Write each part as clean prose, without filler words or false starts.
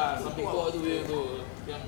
Ya, sampai kok itu yang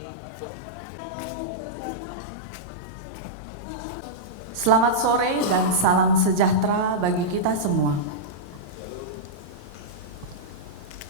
Selamat sore dan salam sejahtera bagi kita semua.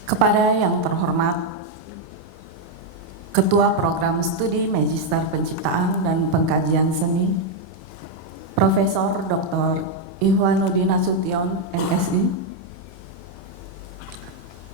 Kepada yang terhormat Ketua Program Studi Magister Penciptaan dan Pengkajian Seni, Profesor Dr. Ihwanuddin Nasution, MSI,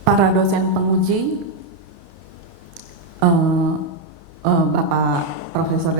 para dosen penguji, Bapak Profesor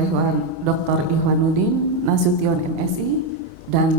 Dr. Ihwanuddin Nasution, MSI, dan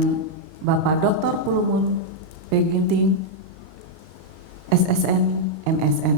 Bapak Dr. Pulumun P. Ginting, SSN, MSN.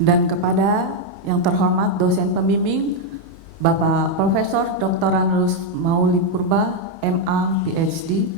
Dan kepada yang terhormat dosen pembimbing Bapak Profesor Dr. Anus Mauli Purba, MA, PhD,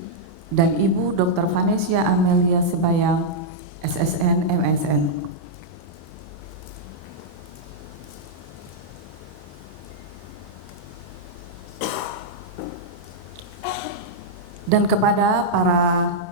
dan Ibu Dr. Vanessa Amelia Sebayang, SSN, MSN. Dan kepada para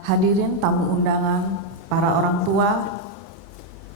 hadirin tamu undangan, para orang tua,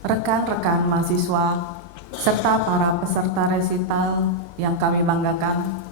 rekan-rekan mahasiswa, serta para peserta resital yang kami banggakan,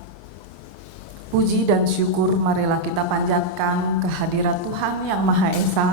puji dan syukur marilah kita panjatkan kehadirat Tuhan Yang Maha Esa,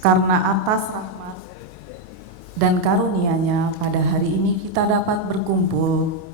karena atas rahmat dan karunia-Nya pada hari ini kita dapat berkumpul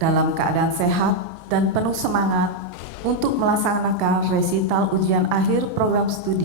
dalam keadaan sehat dan penuh semangat untuk melaksanakan resital ujian akhir program studi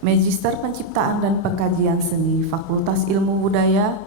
Magister Penciptaan dan Pengkajian Seni Fakultas Ilmu Budaya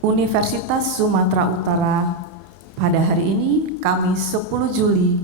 Universitas Sumatera Utara pada hari ini, Kamis 10 Juli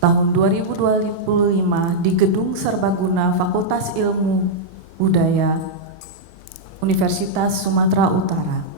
tahun 2025 di Gedung Serbaguna Fakultas Ilmu Budaya Universitas Sumatera Utara.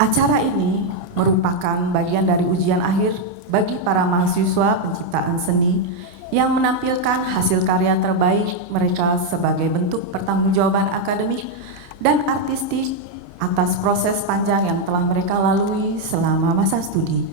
Acara ini merupakan bagian dari ujian akhir bagi para mahasiswa penciptaan seni yang menampilkan hasil karya terbaik mereka sebagai bentuk pertanggungjawaban akademik dan artistik atas proses panjang yang telah mereka lalui selama masa studi.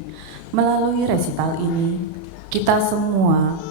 Melalui resital ini, kita semua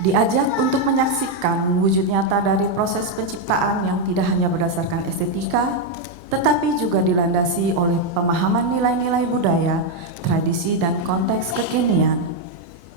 diajak untuk menyaksikan wujud nyata dari proses penciptaan yang tidak hanya berdasarkan estetika, tetapi juga dilandasi oleh pemahaman nilai-nilai budaya, tradisi, dan konteks kekinian.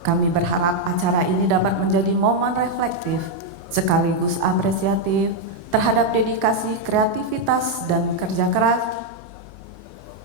Kami berharap acara ini dapat menjadi momen reflektif sekaligus apresiatif terhadap dedikasi, kreativitas, dan kerja keras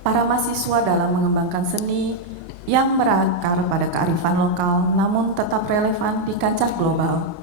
para mahasiswa dalam mengembangkan seni yang berakar pada kearifan lokal namun tetap relevan di kancah global.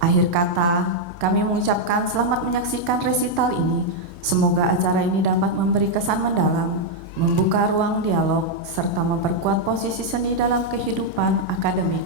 Akhir kata, kami mengucapkan selamat menyaksikan resital ini. Semoga acara ini dapat memberi kesan mendalam, membuka ruang dialog, serta memperkuat posisi seni dalam kehidupan akademik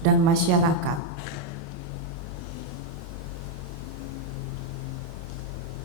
dan masyarakat.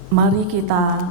Mari kita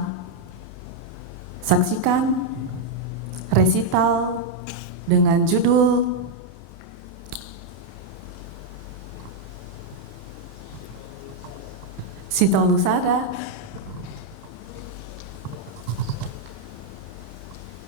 saksikan resital dengan judul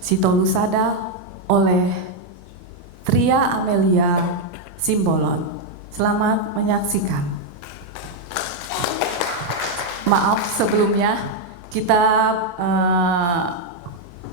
Sitolusada oleh Tria Amelia Simbolon. Selamat menyaksikan. Maaf sebelumnya, kita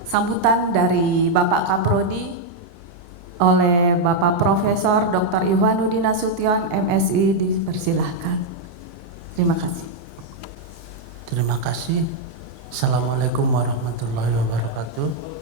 sambutan dari Bapak Kaprodi oleh Bapak Profesor Dr. Ihwanuddin Nasution, MSI, dipersilahkan. Terima kasih. Terima kasih. Assalamualaikum warahmatullahi wabarakatuh.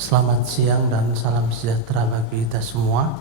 Selamat siang dan salam sejahtera bagi kita semua.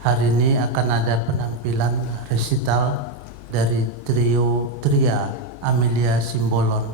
Hari ini akan ada penampilan resital dari Tria Amelia Simbolon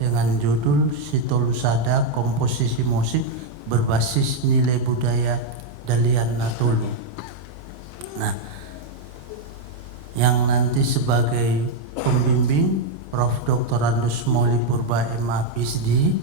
dengan judul Sitolusada, komposisi musik berbasis nilai budaya Dalian Natulu. Nah, yang nanti sebagai pembimbing Prof. Dr. Anus Mauli Purba, MA, PhD,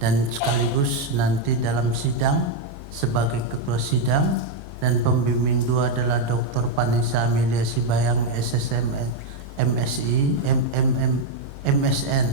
dan sekaligus nanti dalam sidang sebagai ketua sidang, dan pembimbing dua adalah Dr. Vanessa Amelia Sebayang, SSM, MSI, MSN,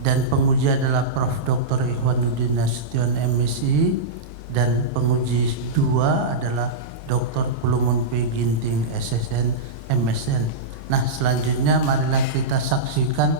dan penguji adalah Prof. Dr. Ihwanuddin Nasution, MSI, dan penguji dua adalah Dr. Pulumun P. Ginting SSN MSN. Nah, selanjutnya marilah kita saksikan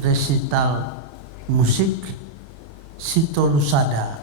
resital musik Sito Lusada.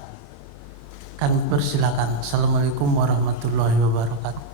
Kami persilakan. Assalamualaikum warahmatullahi wabarakatuh.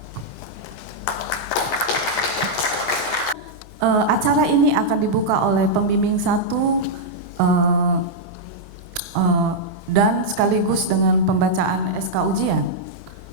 Acara ini akan dibuka oleh pembimbing 1 dan sekaligus dengan pembacaan SK ujian.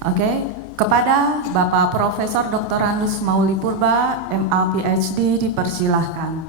Oke, kepada Bapak Profesor Dr. Andus Mauli Purba, MA PhD, dipersilahkan.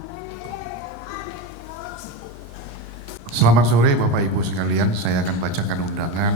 Selamat sore Bapak Ibu sekalian, saya akan bacakan undangan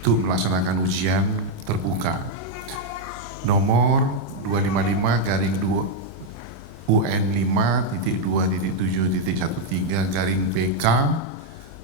untuk melaksanakan ujian terbuka nomor 255/2 UN 5.2.7.13 BK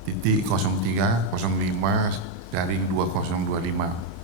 titik 0305/2025.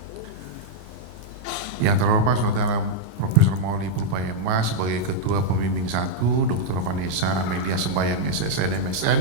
Yang terhormat Saudara Profesor Mauli Purba MA sebagai Ketua Pembimbing 1, Dr. Vanessa Amelia Sembayang SSN MSN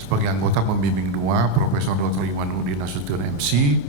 sebagai anggota pembimbing 2, Profesor Dr. Iwanuddin Nasution MC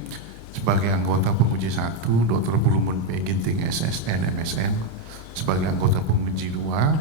sebagai anggota penguji 1, Dr. Pulumun P. Ginting SSN MSN sebagai anggota penguji 2,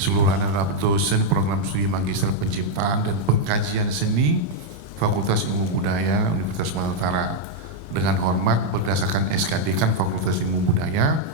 seluruh adalah dosen program studi Magister Penciptaan dan Pengkajian Seni Fakultas Ilmu Budaya Universitas Sumatera Utara. Dengan hormat berdasarkan SK Dekan Fakultas Ilmu Budaya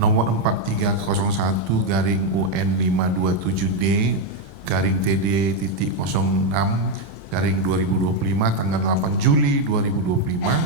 nomor 4301/UN 527D/TD.06/2025 tanggal 8 Juli 2025,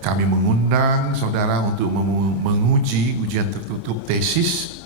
kami mengundang saudara untuk menguji ujian tertutup tesis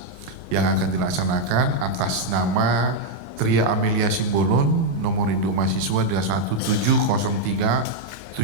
yang akan dilaksanakan atas nama Tria Amelia Simbolon, nomor induk mahasiswa 217037006,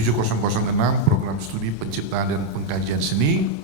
program studi penciptaan dan pengkajian seni,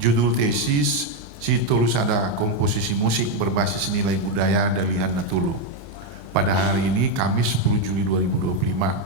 judul tesis Sito Lusada, komposisi musik berbasis nilai budaya Dalihan Natulu, pada hari ini Kamis 10 Juli 2025.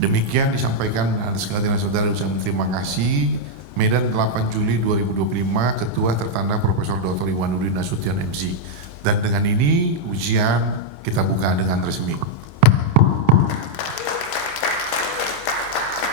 Demikian disampaikan sekalian saudara, ucapkan terima kasih. Medan 8 Juli 2025, Ketua tertanda Profesor Dr. Iwanuddin Nasution MC. Dan dengan ini ujian kita buka dengan resmi.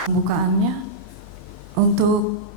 Pembukaannya. Untuk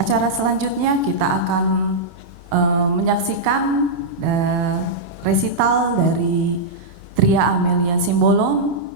acara selanjutnya kita akan menyaksikan resital dari Tria Amelia Simbolon.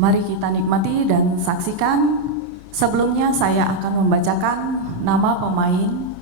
Mari kita nikmati dan saksikan. Sebelumnya saya akan membacakan nama pemain.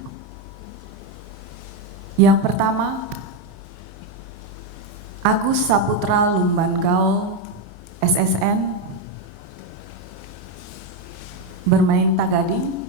Yang pertama, Agus Saputra Lumban Gaul SSN, bermain Tagading.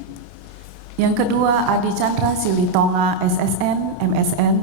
Yang kedua, Adi Chandra Silitonga SSN MSN,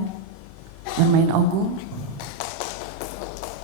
bermain Ogung.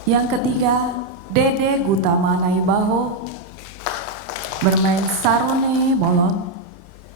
Yang ketiga, Dede Gutama Naibaho, bermain Sarune Bolon.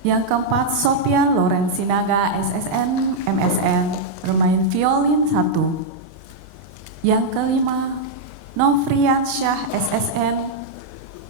Yang keempat, Sofian Lorenzinaga SSN MSN, bermain violin 1. Yang kelima, Novrian Syah SSN,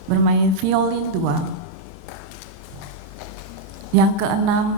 bermain violin 2. Yang keenam,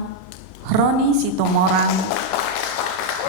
Roni Sitomorang,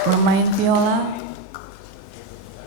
bermain viola.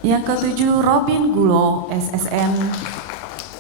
Yang ketujuh, Robin Gulo SSN,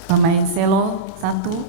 bermain cello 1.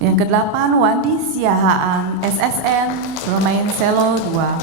Yang kedelapan, Wandi Siahaan SSN, bermain cello 2.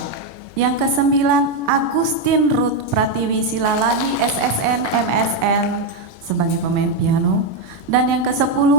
Yang kesembilan, Agustin Ruth Pratiwi Silaladi SSN MSN sebagai pemain piano. Dan yang ke-10,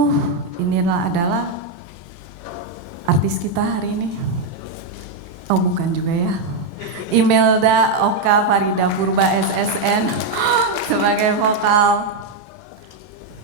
inilah adalah artis kita hari ini. Oh, bukan juga ya. Imelda Oka Farida Purba SSN sebagai vokal.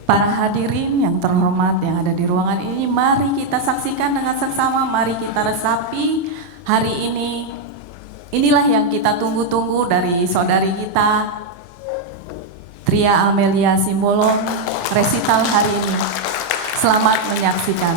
Para hadirin yang terhormat yang ada di ruangan ini, mari kita saksikan dengan seksama, mari kita resapi hari ini. Inilah yang kita tunggu-tunggu dari saudari kita Tria Amelia Simbolon, resital hari ini. Selamat menyaksikan.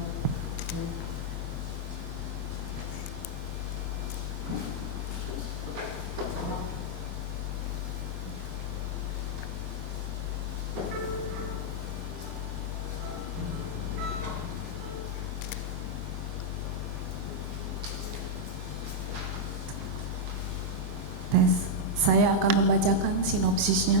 Tes, saya akan membacakan sinopsisnya.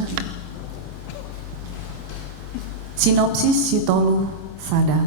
Sinopsis Sitolu Sada.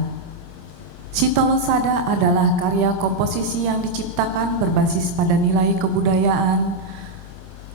Sitolu Sada adalah karya komposisi yang diciptakan berbasis pada nilai kebudayaan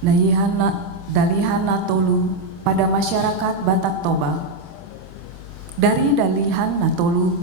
Dalihan Natolu pada masyarakat Batak Toba. Dari Dalihan Natolu,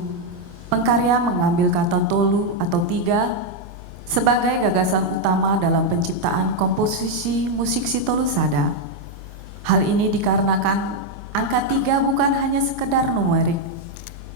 pengkarya mengambil kata tolu atau tiga sebagai gagasan utama dalam penciptaan komposisi musik Sitolu Sada. Hal ini dikarenakan angka 3 bukan hanya sekedar numerik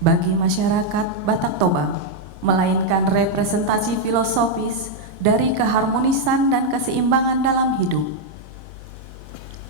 bagi masyarakat Batak Toba, melainkan representasi filosofis dari keharmonisan dan keseimbangan dalam hidup.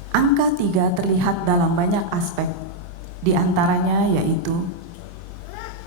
Angka 3 terlihat dalam banyak aspek, di antaranya yaitu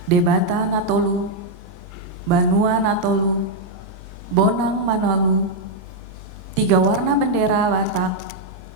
Debata Natolu, Banua Natolu, Bonang Manalu, 3 warna bendera Batak,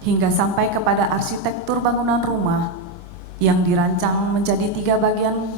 hingga sampai kepada arsitektur bangunan rumah yang dirancang menjadi 3 bagian.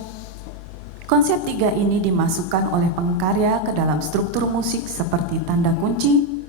Konsep 3 ini dimasukkan oleh pengkarya ke dalam struktur musik seperti tanda kunci,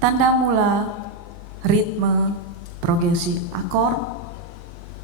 tanda mula, ritme, progresi akord,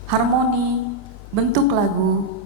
harmoni, bentuk lagu,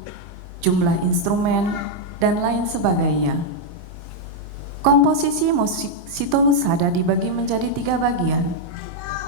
jumlah instrumen, dan lain sebagainya. Komposisi musik Sitolu Sada dibagi menjadi 3 bagian,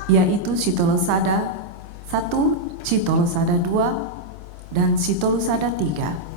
yaitu Sitolu Sada 1, Sitolu Sada 2, dan Sitolu Sada 3.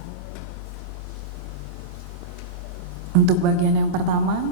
Untuk bagian yang pertama,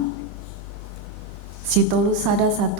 Sitolu Sada 1.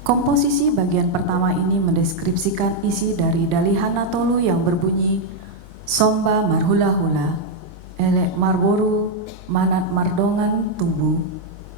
Komposisi bagian pertama ini mendeskripsikan isi dari Dalihan Natolu yang berbunyi Somba marhula-hula, elek marboru, manat mardongan tumbuh.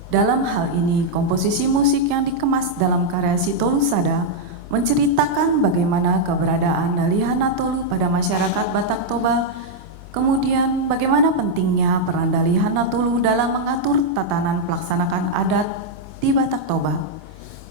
Dalam hal ini, komposisi musik yang dikemas dalam karya Sitolu Sada menceritakan bagaimana keberadaan Dalihan Natolu pada masyarakat Batak Toba, kemudian bagaimana pentingnya peran Dalihan Natolu dalam mengatur tatanan pelaksanakan adat di Batak Toba.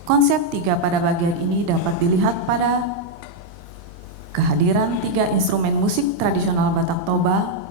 Konsep 3 pada bagian ini dapat dilihat pada kehadiran 3 instrumen musik tradisional Batak Toba,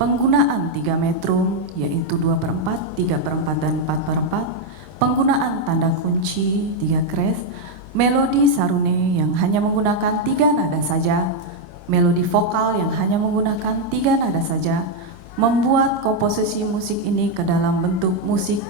penggunaan 3 metrum yaitu 2/4, 3/4, dan 4/4, penggunaan tanda kunci 3 kres, melodi sarune yang hanya menggunakan 3 nada saja, melodi vokal yang hanya menggunakan 3 nada saja, membuat komposisi musik ini ke dalam bentuk musik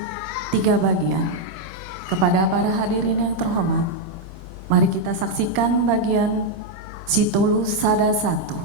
3 bagian. Kepada para hadirin yang terhormat, mari kita saksikan bagian Sitolu Sada 1.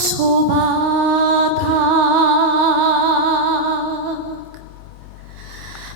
sobatak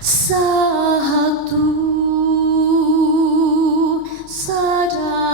satu sadarion.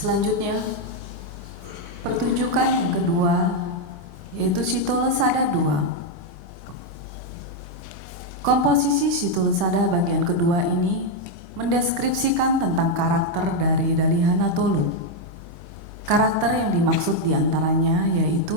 Selanjutnya, pertunjukan yang kedua yaitu Sitolesada 2. Komposisi Sitolesada bagian kedua ini mendeskripsikan tentang karakter dari Dalihana Tolu. Karakter yang dimaksud diantaranya yaitu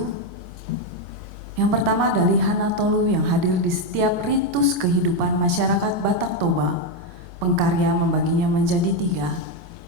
yang pertama, Dalihana Tolu yang hadir di setiap ritus kehidupan masyarakat Batak Toba. Pengkarya membaginya menjadi 3,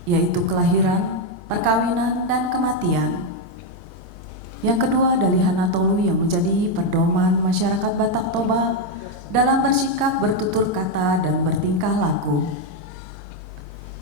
yaitu kelahiran, perkawinan, dan kematian. Yang kedua, Dalihana Tolu yang menjadi pedoman masyarakat Batak Toba dalam bersikap, bertutur kata, dan bertingkah laku.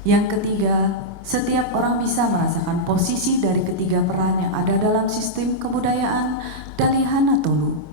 Yang ketiga, setiap orang bisa merasakan posisi dari ketiga peran yang ada dalam sistem kebudayaan Dalihana Tolu.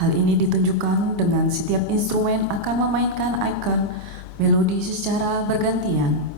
Hal ini ditunjukkan dengan setiap instrumen akan memainkan ikon melodi secara bergantian.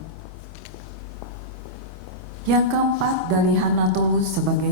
Yang keempat, Dalihana Tolu sebagai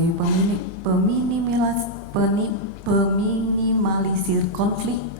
peminimalisir konflik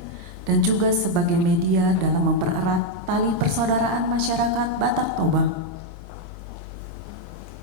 dan juga sebagai media dalam mempererat tali persaudaraan masyarakat Batak Toba.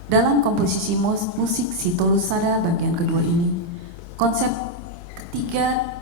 Dalam komposisi musik Sitolesada bagian kedua ini, konsep ketiga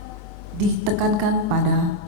ditekankan pada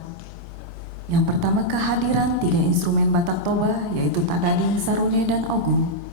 yang pertama, kehadiran 3 instrumen Batak Toba yaitu tagading, sarune, dan ogun.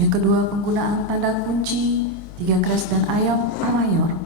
Yang kedua, penggunaan tanda kunci, 3 keras dan ayam A mayor.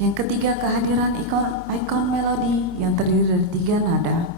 Yang ketiga, kehadiran ikon melodi yang terdiri dari 3 nada.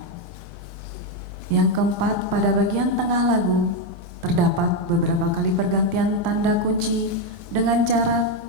Yang keempat, pada bagian tengah lagu terdapat beberapa kali pergantian tanda kunci dengan cara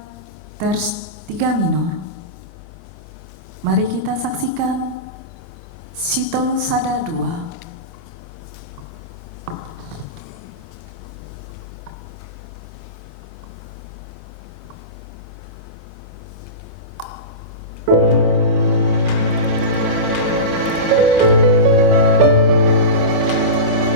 ters 3 minor. Mari kita saksikan Sitolesada 2.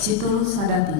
Situlus Sada 3.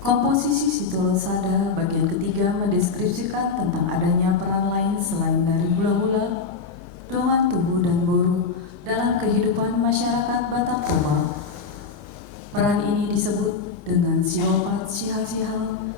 Komposisi Situlus Sada bagian ketiga mendeskripsikan tentang adanya peran lain selain dari hula-hula, dongan tubuh dan boru dalam kehidupan masyarakat Batak Toba. Peran ini disebut dengan siopat sihal-sihal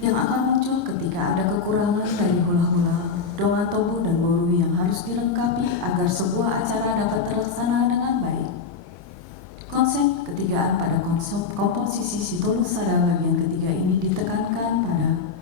yang akan muncul ketika ada kekurangan dari hula-hula, dongan tubuh dan boru yang harus dilengkapi agar sebuah acara dapat terlaksana dengan baik. Konsep ketigaan pada komposisi Situlus Sada bagian ketiga ini ditekankan pada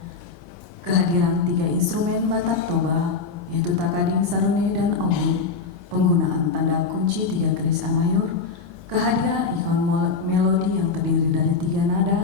kehadiran 3 instrumen Batak Toba, yaitu takading, sarune, dan ogi, penggunaan tanda kunci 3 garis A mayor, kehadiran ikon melodi yang terdiri dari 3 nada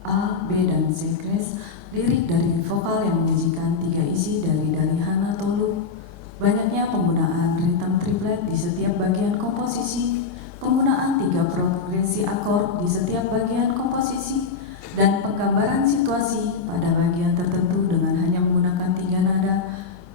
A, B, dan C kres, lirik dari vokal yang menyajikan 3 isi dari hana tolu, banyaknya penggunaan ritme triplet di setiap bagian komposisi, penggunaan 3 progresi akord di setiap bagian komposisi, dan penggambaran situasi pada bagian tertentu dengan hanya menggunakan 3 nada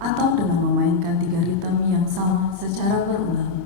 atau dengan memainkan 3 ritme yang sama secara berulang.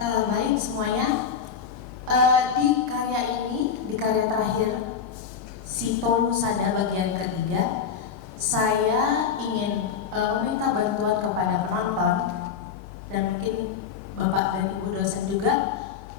Baik semuanya, di karya ini, di karya terakhir Situlus Sada bagian ketiga, saya ingin meminta bantuan kepada penonton dan mungkin Bapak dan Ibu dosen juga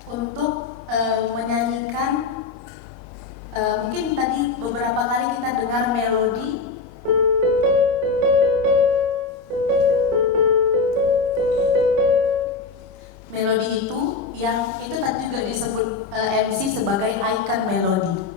untuk menyanyikan, mungkin tadi beberapa kali kita dengar melodi. Melodi itu yang itu tadi juga disebut MC sebagai icon melodi.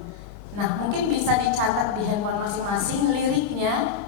Nah, mungkin bisa dicatat di handphone masing-masing liriknya.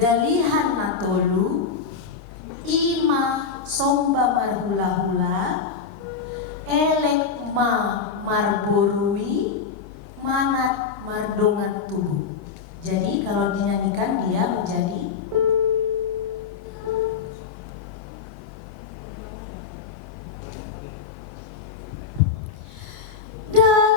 Dalihan natolu, ima somba marhula-hula, elek ma marborui, manat mardongan tubuh. Jadi kalau dinyanyikan dia menjadi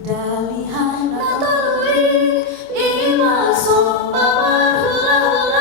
Dalihan natului, ima somba marhula-hula.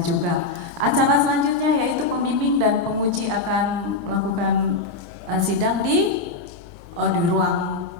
juga. Acara selanjutnya yaitu pembimbing dan penguji akan melakukan sidang di ruang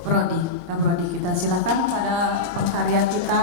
Prodi. Kak Prodi, kita silakan pada pengkarya kita.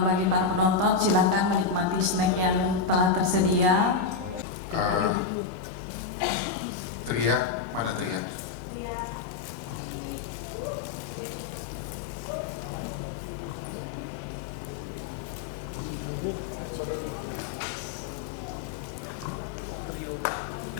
Bagi para penonton silakan menikmati snack yang telah tersedia. Tria, mana Tria?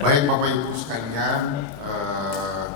Baik Bapak Ibu sekalian,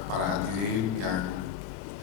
para hadirin yang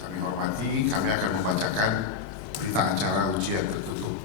kami hormati, kami akan membacakan berita acara ujian tertutup.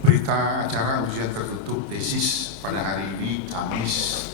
Berita acara ujian tertutup tesis pada hari ini Kamis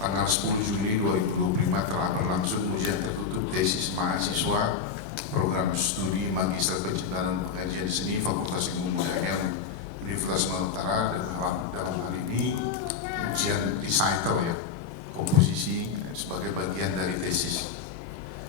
tanggal 10 Juni 2025 telah berlangsung ujian tertutup tesis mahasiswa program studi Magister Penciptaan dan Pengajian Seni Fakultas Ilmu Budaya Universitas Nusantara, dan dalam hal ini ujian recital ya, komposisi sebagai bagian dari tesis.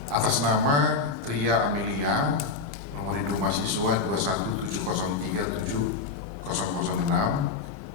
Atas nama Tria Amelia, nomor induk mahasiswa 217037006,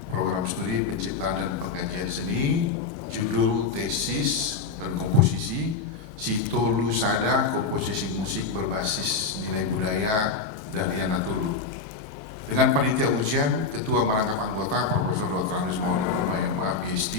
program studi Penciptaan dan Pengajian Seni, judul tesis dan komposisi Sito Lusada, komposisi musik berbasis nilai budaya dari Anatolu. Dengan panitia ujian, Ketua Merangkap Anggota Profesor Dr. Andus Maulid Purba MA PhD,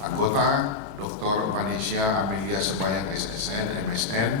anggota Dr. Vanessa Amelia Sembayang SSN MSN,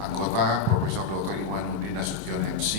anggota Profesor Dr. Iwanuddin Nasution MC,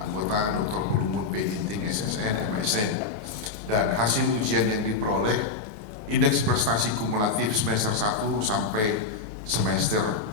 anggota Dr. Pulumun P. Ginting SSN MSN. Dan hasil ujian yang diperoleh, indeks prestasi kumulatif semester 1 sampai semester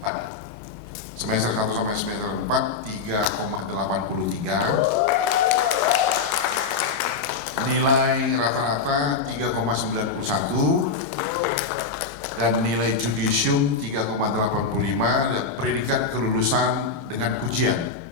1 sampai semester 4 3,83, nilai rata-rata 3,91, dan nilai judisium 3,85, dan predikat kelulusan dengan ujian.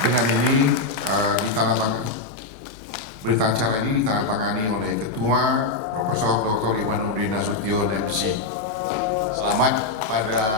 Dengan ini berita acara ini ditandatangani oleh Ketua Profesor Dr. Iwanuddin Nasution MC. Selamat pada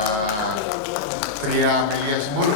Tria Amelia Semur,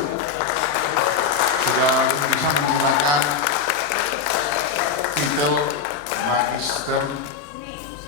sudah bisa menggunakan titel Magister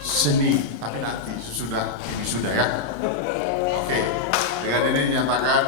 Seni, tapi nanti sudah ya. Oke, dengan ini dinyatakan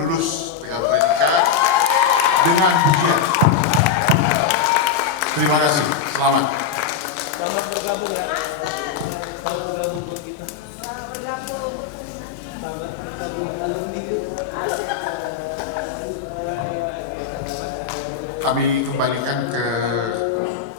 lulus dengan predikat dengan pujian. Terima kasih, selamat. Selamat bergabung ya. Selamat bergabung buat kita. Kami kembalikan ke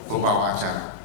pembawa acara.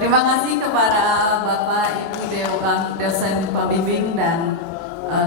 Terima kasih kepada Bapak Ibu Dewan dosen pembimbing dan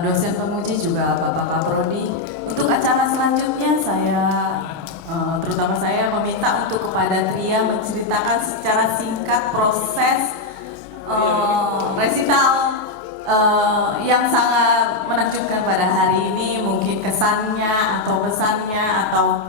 dosen penguji juga Bapak Kaprodi. Untuk acara selanjutnya terutama saya meminta untuk kepada Tria menceritakan secara singkat proses resital yang sangat menakjubkan pada hari ini, mungkin kesannya atau pesannya atau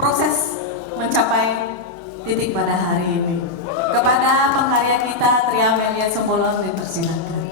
proses mencapai titik pada hari ini. Kepada pengkarya kita Tria Amelia Sembolon dipersilakan.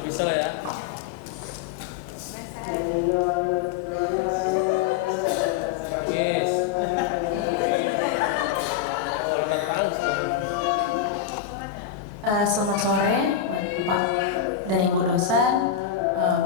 Bisa lah ya. Yes. Selamat sore Pak dan Ibu dosen,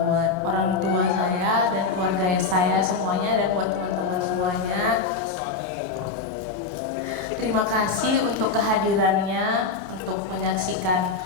buat orang tua saya dan keluarga saya semuanya, dan buat teman-teman semuanya. Terima kasih untuk kehadirannya untuk menyaksikan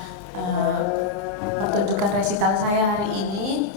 pertunjukan resital saya hari ini.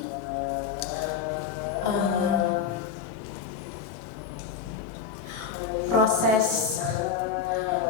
Proses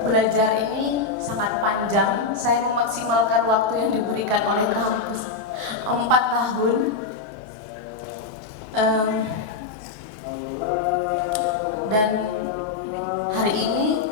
belajar ini sangat panjang. Saya memaksimalkan waktu yang diberikan oleh kampus 4 tahun. Dan hari ini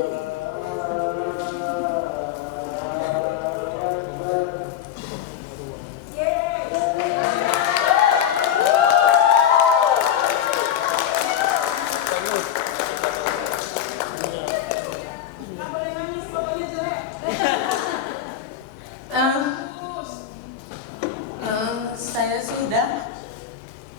Saya sudah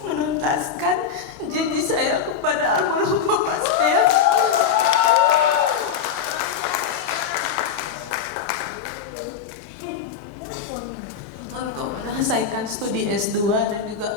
menuntaskan janji saya kepada almarhum bapak saya untuk menyelesaikan studi S2 dan juga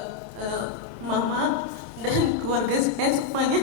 mama dan keluarga saya semuanya,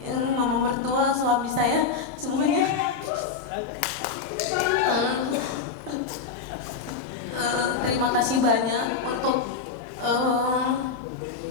yang mama mertua, suami saya, semuanya. Terima kasih banyak untuk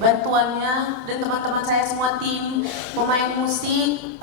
bantuannya dan teman-teman saya semua, tim pemain musik,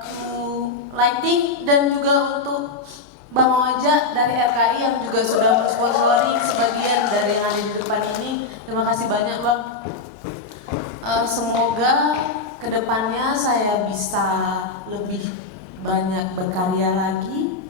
kru lighting, dan juga untuk Bang Oja dari RKI yang juga sudah mensponsori sebagian dari yang ada di depan ini. Terima kasih banyak Bang. Semoga kedepannya saya bisa lebih banyak berkarya lagi.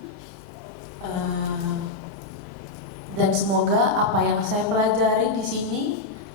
Dan semoga apa yang saya pelajari di sini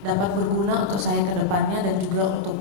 dapat berguna untuk saya ke depannya dan juga untuk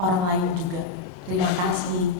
orang lain juga. Terima kasih.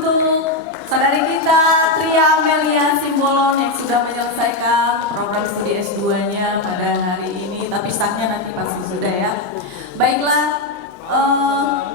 Untuk saudari kita Tria Amelia Simbolon yang sudah menyelesaikan program studi S2-nya pada hari ini, tapi startnya nanti pasti sudah ya. Baiklah,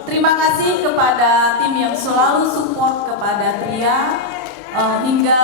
terima kasih kepada tim yang selalu support kepada Tria hingga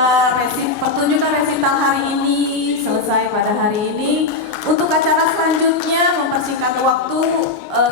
pertunjukan resital hari ini selesai pada hari ini. Untuk acara selanjutnya, mempersingkat waktu,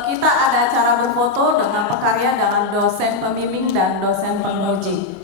kita ada acara berfoto dengan pekarya dengan dosen pembimbing dan dosen penguji.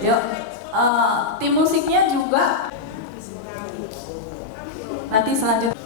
Yuk, tim musiknya juga nanti selanjutnya.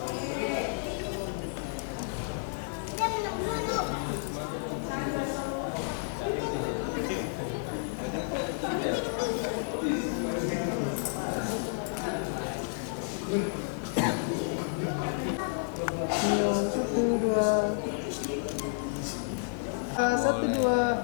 Satu dua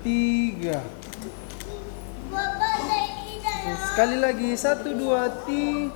tiga. Sekali lagi, 1 2 3.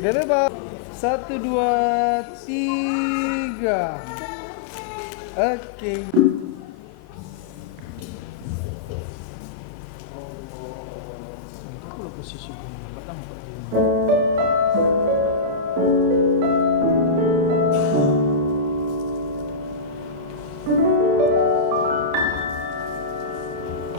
Bebas. 1 2 3. Oke.